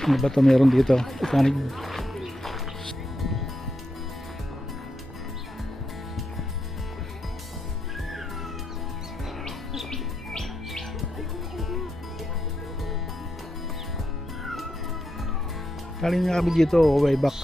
Ano ba ito meron dito? Botanic. Galing nga kami dito way back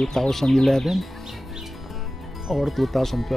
2011 or 2012.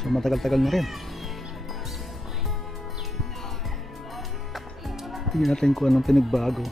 So matagal-tagal na rin. Tingnan natin kung anong pinagbago.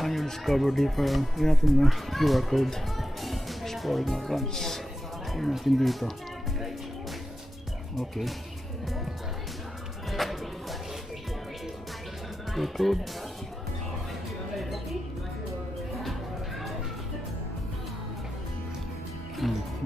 Ano discover different. Tingnan natin na QR code. Exploring advance. Tingnan natin dito. Okay. QR code.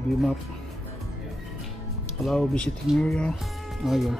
View map. Allow visiting area. Ayun.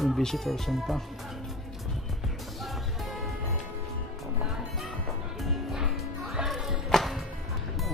Yung visitor center.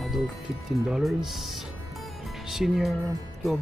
Adult $15, senior $12,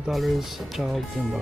child $10.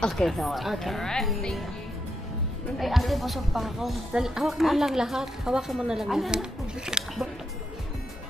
Okay, no. Okay. Alright, thank you. Ay, ate, pasok pa ako. Hawak mo lang lahat. Hawakan mo na lang lahat.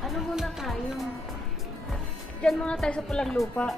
Ano muna tayo? Diyan muna tayo sa pulang lupa.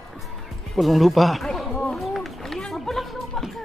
Pulang lupa. Ay, oo. Ayan, sa pulang lupa ka.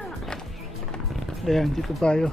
Ayan, dito tayo.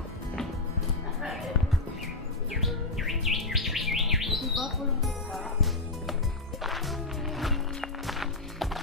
Diba, pulang lupa?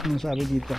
Ano sabi dito?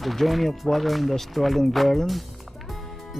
The journey of water in the Australian garden.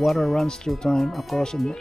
Water runs through time, across and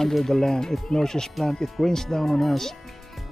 under the land. It nourishes plants, it rains down on us,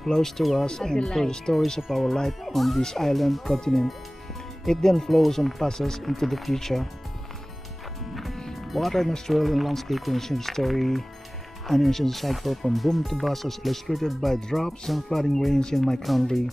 flows to us, and tells the stories of our life on this island continent. It then flows and passes into the future. Water in Australian landscape is an ancient story, an ancient cycle from boom to bust, as illustrated by drops and flooding rains in my country.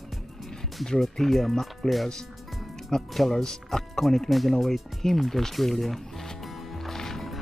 Dorothea McClellar's iconic 1908 hymn to Australia.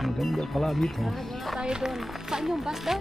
Ang ganda pala dito. Tayo doon. Saan yung bus daw?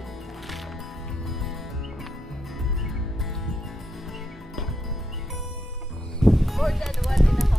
More than 1.5 minutes.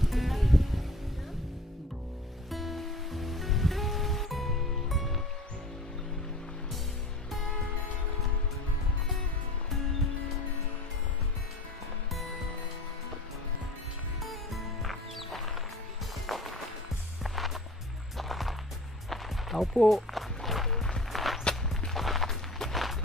Tao po.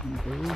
Okay.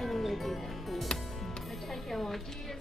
Anong naging po? At saka cheese.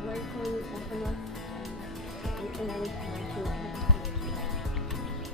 White So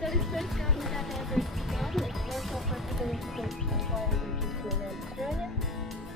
this first garden is our diversity garden. It's most of representative of bioregions around Australia.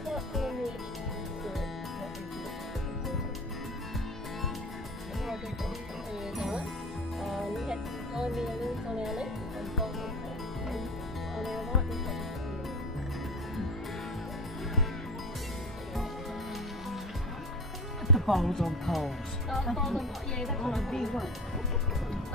Apart from the we had some colonial leaves on our left and golden on our right. The bowls on poles. Yeah, that's what I big one.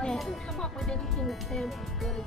I haven't come up with anything that sounds as good as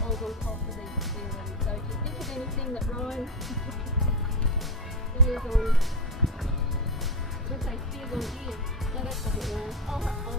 bowls on top for these feelings. So if you think of anything that rhymes, spears on, let's say spears on ears. No, that doesn't rhyme.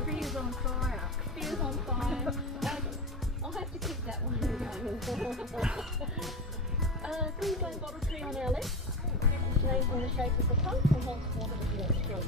Spears on fire. Spears on fire. I'll have to keep that one. Queensland bottle tree on our left. It's named in the shape of the trunk and holds water with the trunk.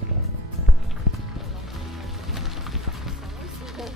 Well,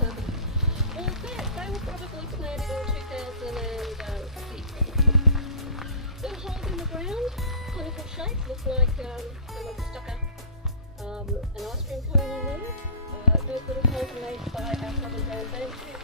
they were probably planted in 2006. Little holes in the ground, conical shape, look like someone stuck an ice cream cone in there. Those little holes are made by our southern brown bamboo.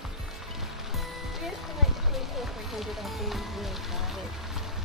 We estimate between 400 and 300 of them in the garden.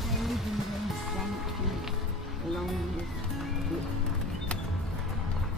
They live in those sanctuary along this bit.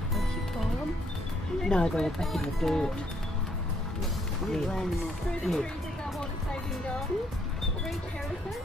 What's it called? No, they were back in the dirt. Little animals. Through the trees is our water saving garden. 3 terraces.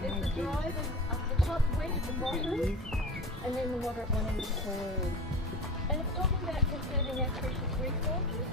There's the drive up the top, wet at the bottom, and then the water at one end of the pond. And it's talking about conserving our precious resources.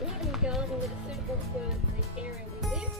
We have a garden that is suitable for the area we live,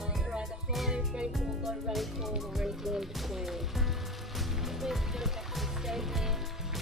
for either high rainfall, low rainfall, or anything in between. It means we don't have to stay there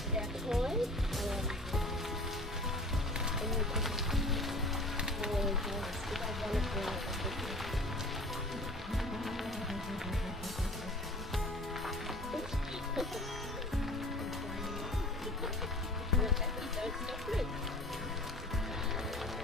without time. And we can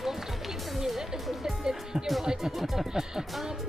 We'll stop here for a minute. You're right.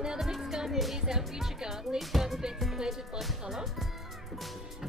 Now the next garden is our future garden. These garden beds are planted by colour.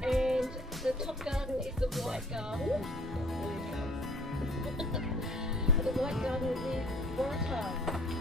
And the top garden is the white garden. The white garden is waratah.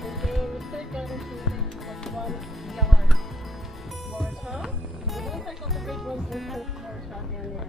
And then the third garden is one yellow waratah. We've also got the red ones and pink waratah down there.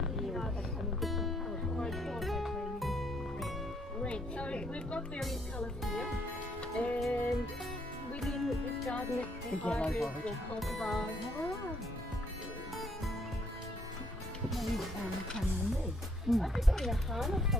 Red. So we've got various colours here. And within this garden it's the hybrids or cultivars. I think putting a harness on.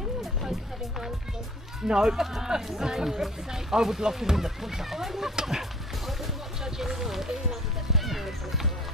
Anyone opposed to having harnesses on? No. I would lock him in the push-up. I would not judge anyone. Any mother that takes harness on a child.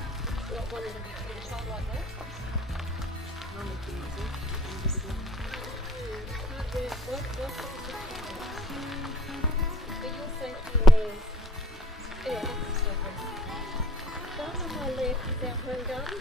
Not one of them to get a child like that. For your safety needs. Anyway, that's the garden on my left is our home garden.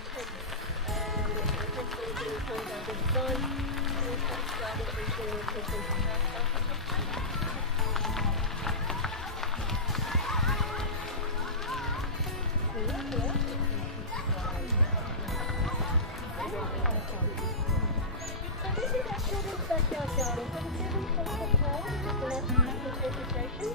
This is our children's backyard garden. So the 7 tropical flowers is the national interpretation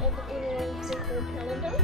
of the Indian seasonal calendar.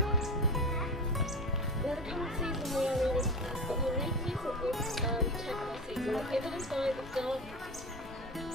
Now the current season we are in is the unique season is tackle season, evidenced by the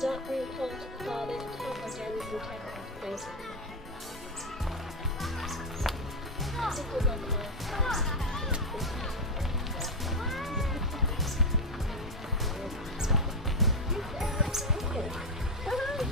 dark green pole to the far left, tackle jams and tackle planted.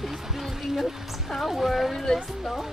She's building a tower with this stuff.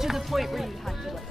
To the point where you have to let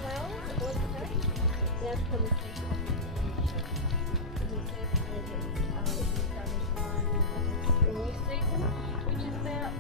which is about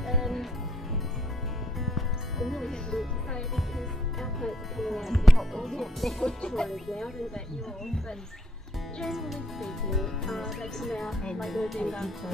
we really have to say because our plants are coming out now, and about yours, but generally speaking, they come out late November.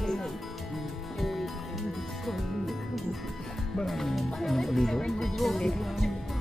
Ba ano olivo?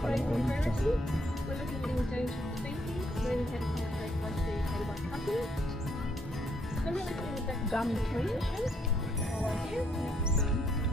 Parang orange siya. We're looking at endangered species. Then we have a conversation by the Cranbourne company. So we're looking at the back Gum tree. right here.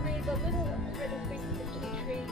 We've got little threatened species of tea tree.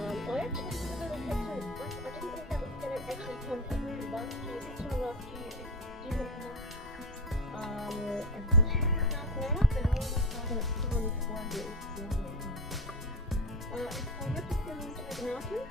I actually was a little hesitant. I didn't think that was going to actually come through last year. This time last year it didn't look as bushy stuff now, but all of a sudden it's still on its way. It's called Repticum tabernatum,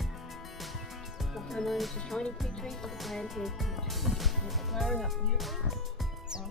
also known as the shiny tea tree or the grand tea tree. It's growing up beautifully.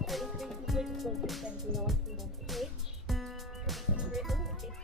33 species will fit that in a nice little hedge. It's threatened, it's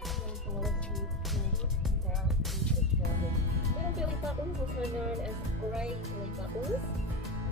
little belly buttons, also known as grey belly buttons.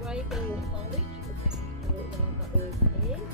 Grey being the foliage, because the belly buttons there.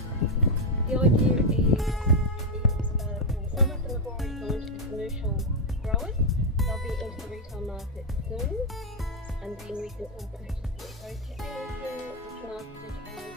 The idea is some of them have already gone to the commercial growers. They'll be into the retail market soon, and then we can all purchase them. So if you're anything that's marketed as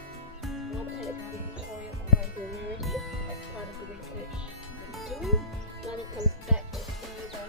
Botanic Victoria or Cranbourne narrative, that's part of the research that it's doing. Money comes back to further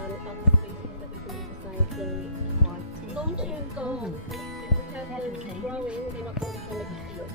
other species that we can do the same thing. Long-term goal, if we have them growing, they're not going to become extinct.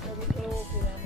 So we can all do our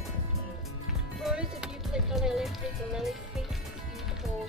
rose, if you clicked on our left, is a mallee species used for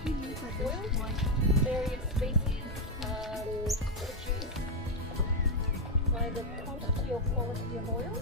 oil. Various species produce by the quantity or quality of oil.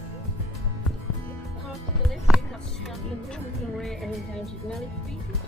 Part to the left, you have some rare and endangered mallee species.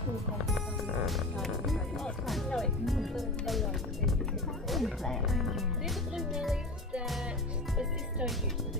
They're the blue mallees that Bassisto uses.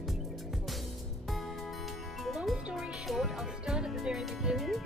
Long story short, I'll start at the very beginning.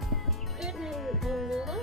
Ferdinand von Muller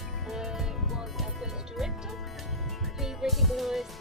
was our first director. He recognised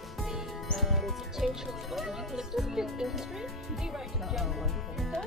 the potential of the eucalyptus industry. He wrote to John Bassisto,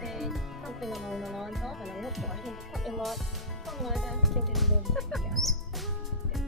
said something along the lines of, and I'm not sure, I think it's something like, come over, think it is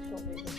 short version.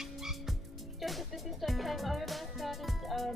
Joseph Bassisto came over, started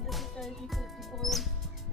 Bassisto's eucalyptus oil.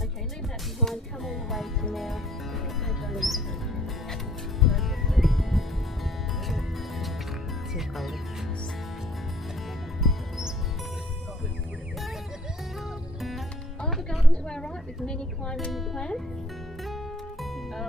Okay, leave that behind, come all the way to now. Other garden to our right with many climbing plants.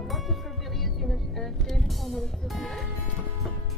Lots of grevilleas in a standard form on a silk note.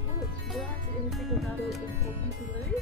Oh, it's right in the second garden, it's called Yucaloo.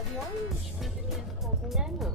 The orange grevillea is called Nana.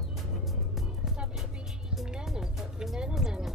Subspecies Nana, so it's Nana.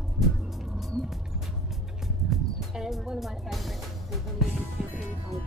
And one of my favourites grevilleas is called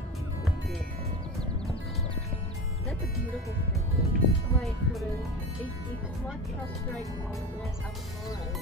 That's a beautiful species. The way it sort of, it's like prostrate on that up line.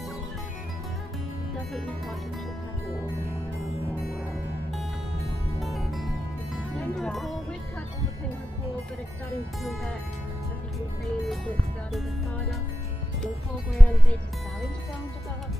It doesn't look like it should happen. We've cut all the pink core, but it's starting to come back. As you can see, it's starting to spider. In the foreground, beds are starting to go and develop.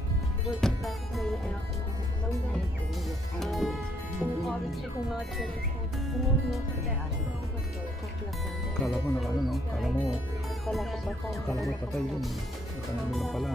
Once the back is clean out a little bit longer. And I was checking my tennis for the morning, also that 12. Kala mo na ano, no? Kala mo patay yun. Kala mo lang pala.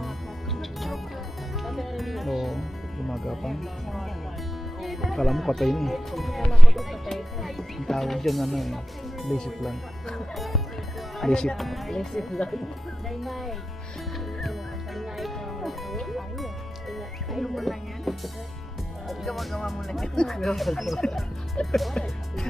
Oo, gumagapang. Kala mo patay na eh. Ang tawag dyan ano eh, lasip lang. Lasip lang. Ayun mo lang yan. Gawa mo lang yan.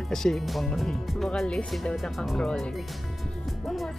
Kasi mukhang ano eh. Mukhang lazy daw naka-crawling. One of my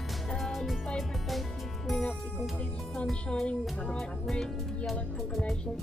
favourite bases coming up, you can see the sun shining with bright red and yellow combinations.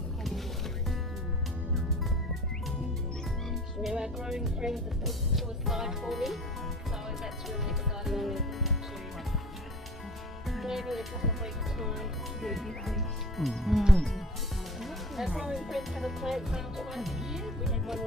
Now our growing friends have put to a side for me, so that's really exciting to maybe in a couple of weeks' time. Our growing friends have a plant sale twice a year. We had one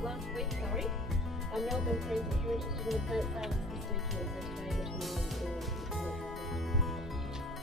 last week, sorry. Our Melbourne friends, if you're interested in the plant sale, it's this weekend, so today or tomorrow.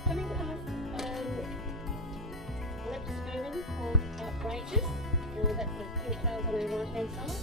Coming past Leptospermum called Outrageous. That's the pink tails on our right hand side.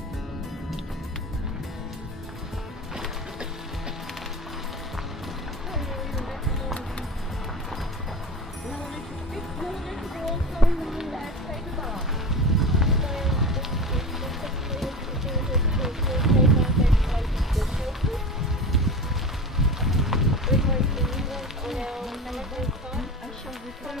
You see them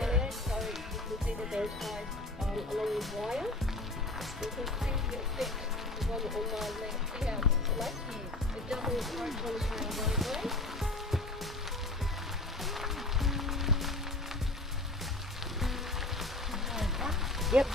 there, so you can see that they're tied along with wire. You can see the effect of one on my left. See how it's flat? It doesn't break onto our roadway. Yep.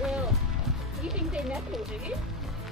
Well, you think they're napping, do you?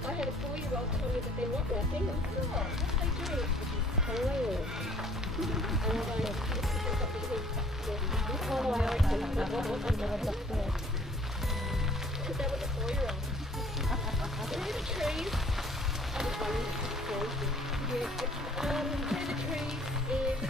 I had a 4-year-old tell me that they're not napping. I said, oh, what are they doing? Smiling. And I'm going, this is something to do. Oh, I reckon. Because that was a 4-year-old. Through the trees. I was running. Yeah. Through the trees is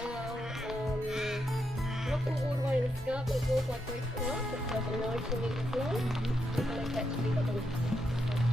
our rockwood waterway in the scarp that feels like Greek grass. It's over 90 metres long. We believe that to be the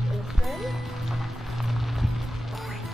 in Australia.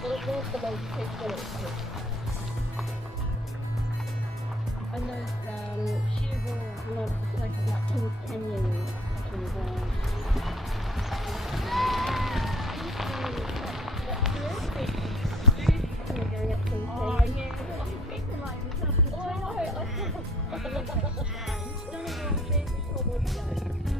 Well, it was the most people. And those sheer places like King's Canyon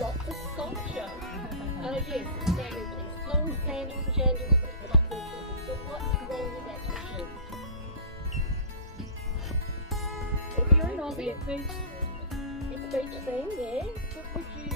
lots of sculpture. Yes, long sandals, jandals, but what's wrong with that picture? If you're not it's beach theme, yeah. But would you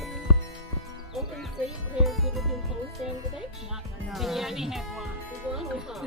often see a pair of good-looking poles down the beach? No. But you only have one. One or half.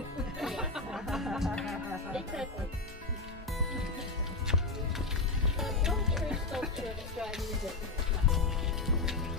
Exactly. So it's not a true sculpture of Australia, is it?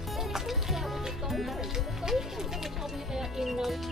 Well, it comes out with the gold coast. The gold coast that we're talking about in Adelaide.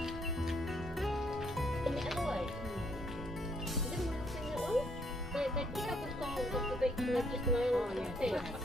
Has anyone else seen that one? They pick up the soles off the beach and they just nail it on their fence.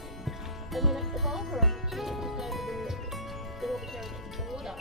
And then at the Barbara, which is just over the Northern Territory border,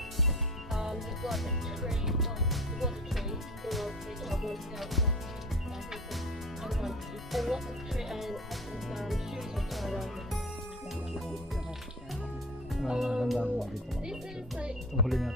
you've got a tree, well, it was a tree, in the old beach I wanted to go across, I think the other one, and lots of shoes were tied over. This is the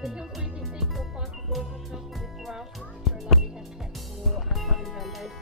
hill sweeping thing for 5 to 4 with grass, which are a lovely habitat for southern gumbows.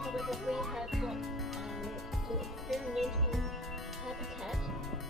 However, we have got an experimental habitat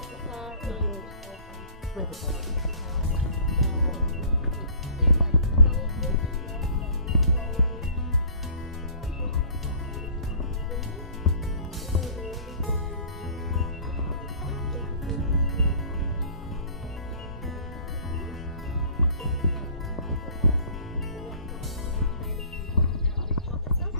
at the far end of Riverbank.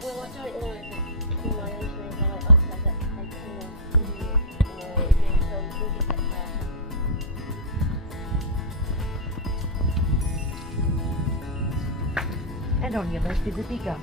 Well, I don't know if in my own terms I'd say that's a cooler. So we'll get that back. And on your left is a digger.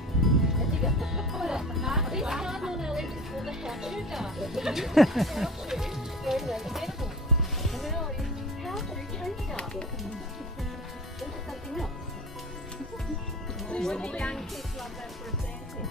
This garden on our left is called the how-to garden. We use the how-to to grow native edibles. And now it's how-to tree garden. The the young kids love that for a sandwich.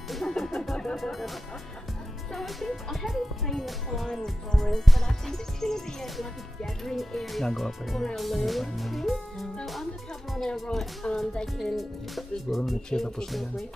So I think, I haven't seen the final drawings, but I think it's going to be like a gathering area Gagawa pa for yun. our learning team. So undercover on our right, they can, Siguro next year tapos na yan. recently,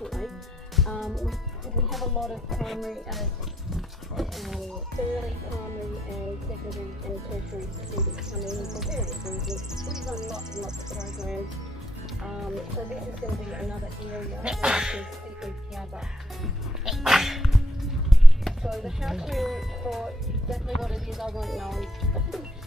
we have a lot of primary, early primary and secondary and tertiary students coming in for various reasons. We've done lots and lots of programs. So this is going to be another area where we can sit and gather. So the house room, for exactly what it is, I won't know.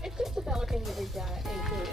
It's just developing every day, every day.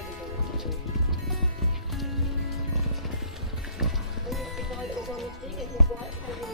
And this is the guy that was on the dig and his wife came in.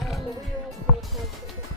So we were all still transferred.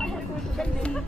I had a group of Americans.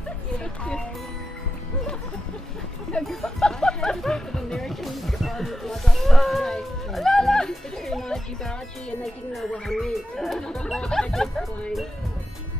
I had a group of Americans like us yesterday. And they used the term argy-bargy and they didn't know what I meant. I had to explain.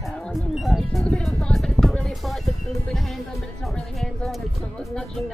It's a little bit of a fight, but it's not really a fight. It's a little bit of hands-on, but it's not really hands-on. It's sort of nudging.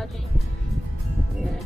Yeah.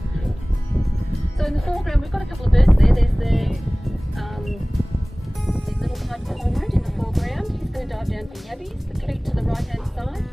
So in the foreground, we've got a couple of birds there. There's the little pied cormorant in the foreground. He's going to dive down for yabbies. The creek to the right-hand side,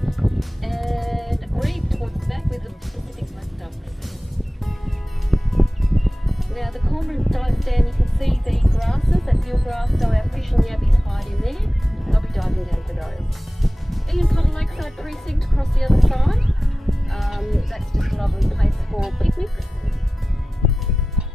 and a grebe towards the back with the Pacific black ducks. Now the cormorant dives down. You can see the grasses, that's eel grass, so our fish and yabbies hide in there. They'll be diving down for those. Ian Potter Lakeside Precinct across the other side. That's just a lovely place for picnics.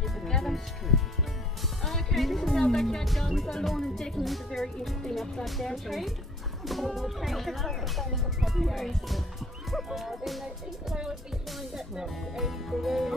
There's a gather. Okay, this is our backyard garden. So lawn and decking is a very interesting upside down tree. Called the acacia coccolopus. Then those pink flowers behind that's a balloon.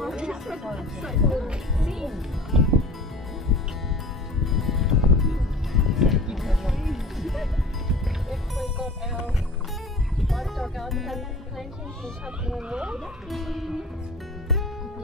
Next we've got our livestock garden planting in Cranbourne Road.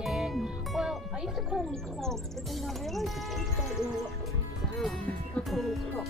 Yeah, well, I used to call them clogs, but then I realised that kids don't know what I call them clocks.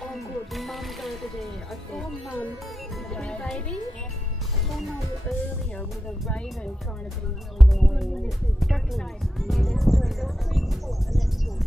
Oh good, Mum's over there. I saw Mum with the wee baby. I saw Mum earlier with a raven trying to be really annoying. Ducklings. Yeah, there's three. There were three before, and that's one.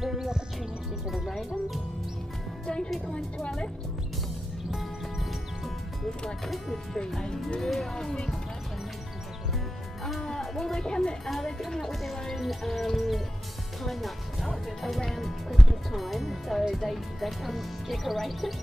Very opportunistic little ravens. Daintree pines to our left. Looks like Christmas trees. Well, they're coming up with their own pine nuts around Christmas time, so they come decorated.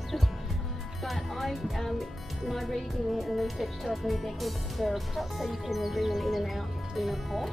But my reading and research tells me they're good for a pot, so you can bring them in and out in a pot.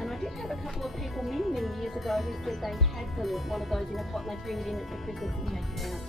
And I did have a couple of people many years ago who said they had them, one of those in a pot, and they bring it in at the Christmas and take it out.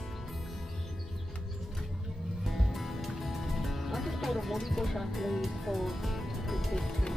I just bought a water bush I can use for Christmas tree.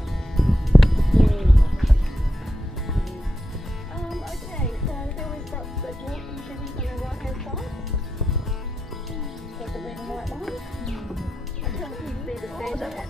Okay, so there we've got the dwarf and chilies on the right hand side. Got the red and white one. I tell them to see the Santa hat.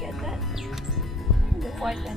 Get that?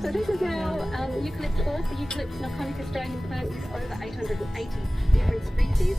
So this is our eucalypt forest. The eucalypt is an iconic Australian plant with over 880 different species.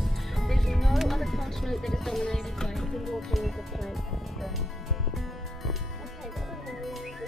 There's no other continent that is dominated by a single genus of plant. Okay, we've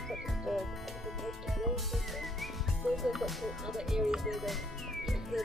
got just some other areas where the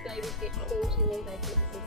babies get caught in there, they get some.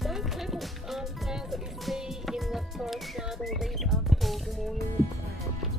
Those purple flowers that you see in the forest garden, these are called morning flags.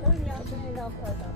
Morning afternoon October.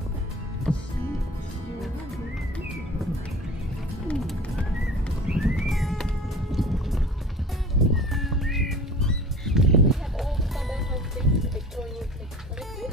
We have all the Cranbourne species of Victorian species collected.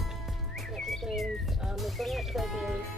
That just means the bonnet strawberries,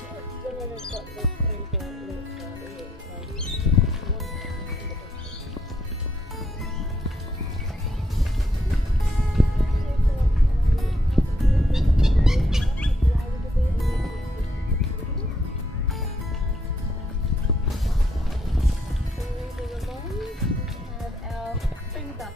one has got the Cranbourne little strawberry.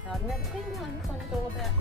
Now the thing on this one is all about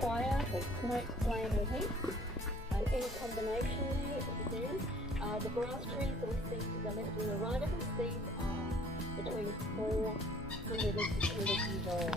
fire, or smoke, flame and heat, and any combination there. The grass trees that we see to the left and the right of us, these are between 400 and 600 years old.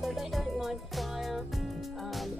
So they don't mind fire,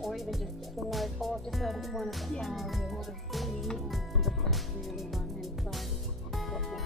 or even just smoke. Oh, I've just noticed one at the far end of the factory on the right hand side. Got that,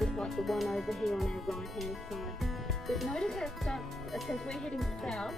just like the one over here on our right hand side. But notice how it starts, since we're heading south,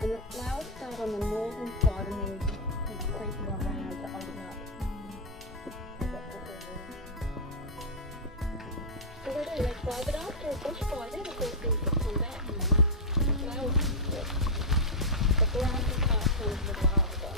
and the flowers start on the northern side and then keep creeping around to open up. So they don't make fire, but after a bushfire, they're the first things that come back. The flowers, the grassy part comes a little after.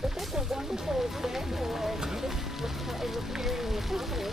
But that's a wonderful example of just repairing the company.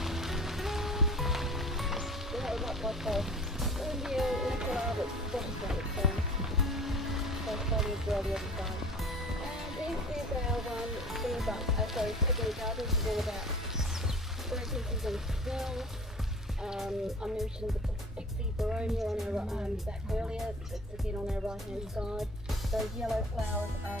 I mentioned the pixie baronia on our back earlier, it's again on our right hand side. Those yellow flowers are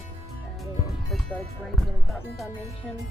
with those green little buttons I mentioned,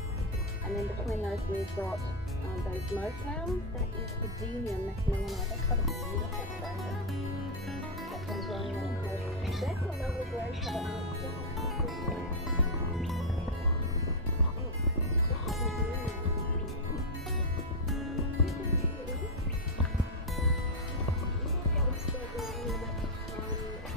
and then between those we've got those mauve flowers. That is Botanic macmillanite. That's got a beautiful fragrance. That's one growing on the coast. That's a lovely grey colour.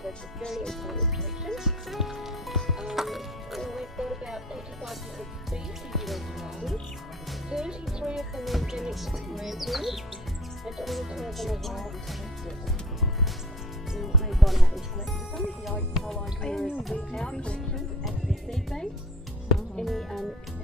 That's a very important collection. We've got about 85 different species of flowers. 33 of them are endemic to Cranbourne, and 22 of them are wild collected. We've gone out and collected them. The whole idea is with our collections at the seed bank, any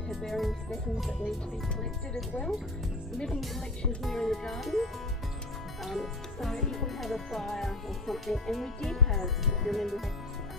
herbarium specimens that need to be collected as well. Living collection here in the garden. So if we have a fire or something, and we did have, if you remember, we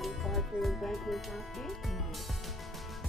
had fires here in Botanic last year.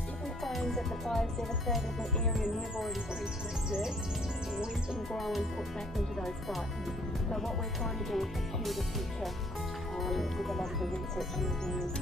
If we find that the fire's devastated the area and we've already pre-collected, we can grow and put back into those sites. So what we're trying to do is secure the future with a lot of the research we're doing.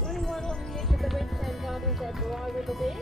Running right along the edge of the red sand gardens, our dry riverbed.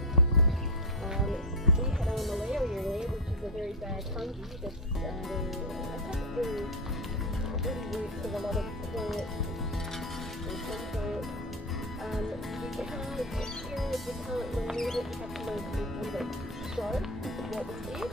We had malaria in there, which is a very bad fungi that's attacks the woody roots of a lot of plants and some plants. We can't remove it, we have to learn to live with it. So what we did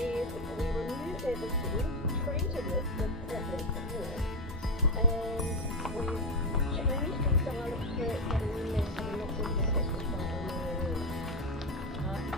is we removed everything, treated it with tablets of water, and we changed the style of plants that are in there so we're not disrespecting malaria.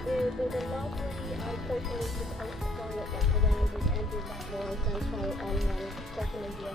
There's a lovely social media post that's around with Andrew Butler and Sancho on social media.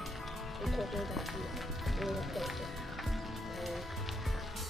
We're talking about this in the station.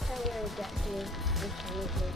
How we're adapting and absolutely.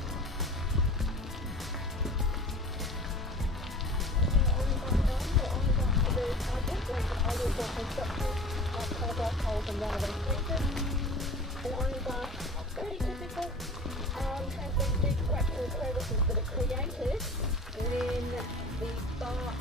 An iron bar, pretty typical, has these big fractal crevices that are created when the bark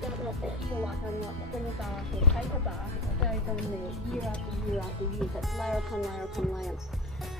does not feel like, unlike spring bark or paper bark, it goes on there year after year after year. That's layer upon layer upon layer.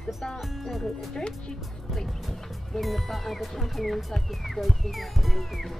The bark doesn't stretch, it splits. When the chunk on the inside grows bigger and bigger.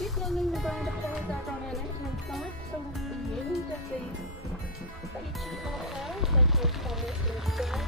This one in the ground appears over on our left-hand side, sort of the end of the peachy colour flowers. They come from Western Australia.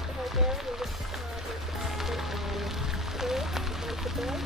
The Bulgarian and this part is absent on Perth and the bird.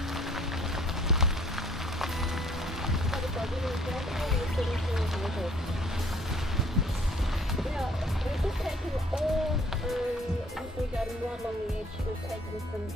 Covered by women gradually and sitting through a water. Now, we've just taken all, if we go right along the edge, we've taken some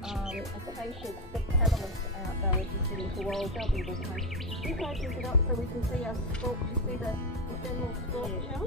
acacia spectabilis out there, which is sitting for wild W this time. This opens it up so we can see our stalk. You see the ephemeral stalk shell,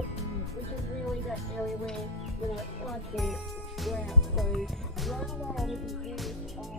which is really that area where, you know, it floods and drought. So right along the edge of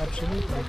Absolutely.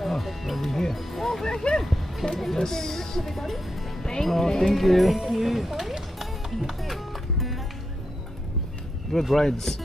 Oh, over here. Oh, we're here. So thank you Yes. very much, everybody. Oh, thank you. Good rides.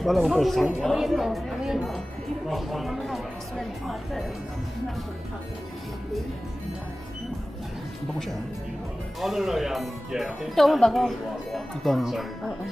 Wala ko poster. Bango siya. Oh, no, yeah, I think Ito, mabango. Ito ano? Oo.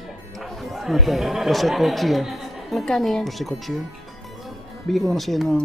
Ano ito? Prosecco cheer. Magkano yan? Prosecco cheer. Bigyan ko na siya ng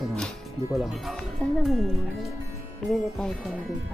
ano, hindi ko alam. Ano naman? Really tayo kang dito.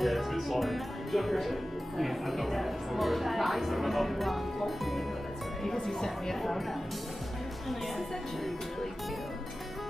yeah, it's a bit solid. Because he sent me a photo. This is actually really cute.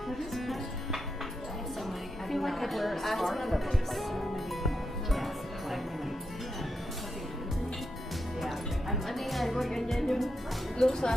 That is cute. I have so many. I feel like I wear a scarf of so many. Yeah. Ano yan? Huwag ganyan yung lusa.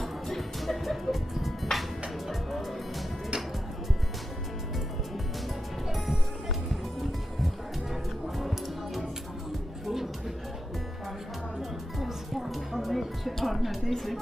Oh no, these are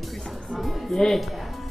Christmas. Yeah.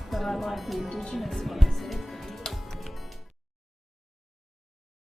But I like the indigenous ones.